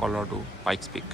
Colorado Pikes Peak.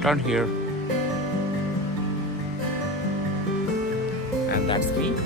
Turn here. And that's me.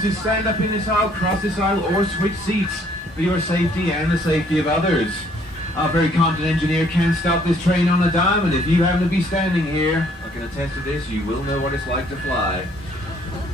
To stand up in this aisle, cross this aisle, or switch seats for your safety and the safety of others. Our very competent engineer can stop this train on a dime, and if you happen to be standing here, I can attest to this, you will know what it's like to fly.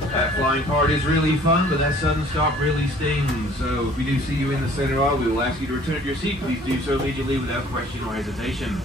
That flying part is really fun, but that sudden stop really stings. So if we do see you in the center aisle, we will ask you to return to your seat. Please do so immediately without question or hesitation.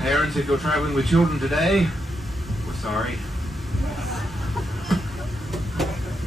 Parents, if you're traveling with children today, we're sorry.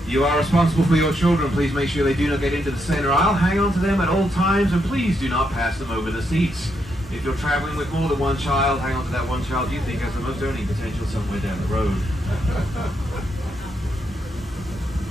You are responsible for your children. Please make sure they do not get into the center aisle. Hang on to them at all times, and please do not pass them over the seats. If you're traveling with more than one child, hang on to that one child you think has the most earning potential somewhere down the road.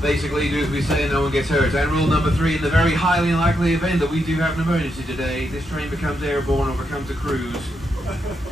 Basically, do as we say and no one gets hurt. And rule number 3, in the very highly unlikely event that we do have an emergency today, this train becomes airborne or becomes a cruise,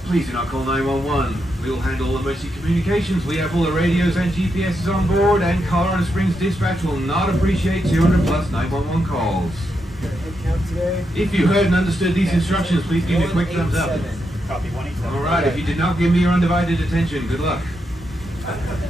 please do not call 911. We will handle all emergency communications. We have all the radios and GPSs on board, and Colorado Springs Dispatch will not appreciate 200 plus 911 calls. If you heard and understood these instructions, please give me a quick thumbs up. Alright, if you did not give me your undivided attention, good luck.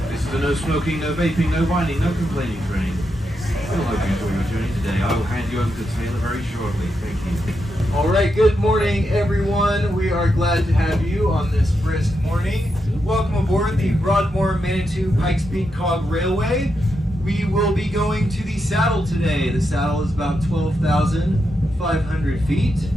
This is a no smoking, no vaping, no whining, no complaining train. I hope you enjoy your journey today. I will hand you over to Taylor very shortly. Thank you. All right, good morning, everyone. We are glad to have you on this brisk morning. Welcome aboard the Broadmoor-Manitou Pikes Peak Cog Railway. We will be going to the saddle today. The saddle is about 12,500 feet.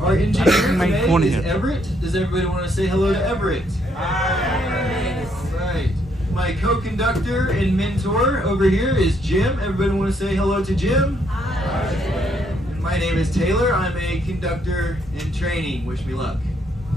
Our engineer today is Everett. Does everybody want to say hello to Everett? Hi. All right. My co-conductor and mentor over here is Jim. Everybody want to say hello to Jim? Hi, Jim. And my name is Taylor. I'm a conductor in training. Wish me luck.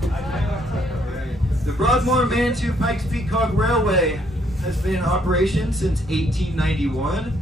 Right. The Broadmoor-Manitou Pikes Peak Cog Railway has been in operation since 1891.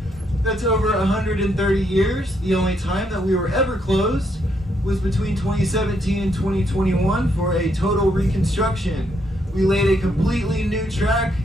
That's over 130 years. The only time that we were ever closed was between 2017 and 2021 for a total reconstruction. We laid a completely new track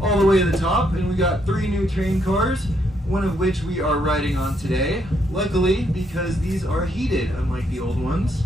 all the way to the top, and we got 3 new train cars, one of which we are riding on today. Luckily, because these are heated, unlike the old ones.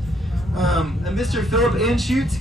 And Mr. Philip Anschutz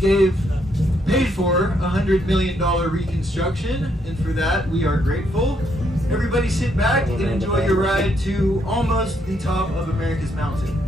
paid for a $100 million reconstruction, and for that we are grateful. Everybody sit back and enjoy your ride to almost the top of America's mountain.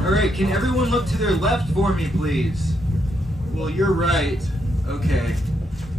All right, can everyone look to their left for me, please? Well, you're right. Okay.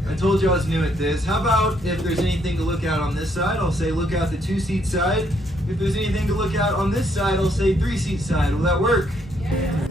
I told you I was new at this. How about if there's anything to look out on this side, I'll say look out the 2-seat side. If there's anything to look out on this side, I'll say 3-seat side. Will that work? Yeah.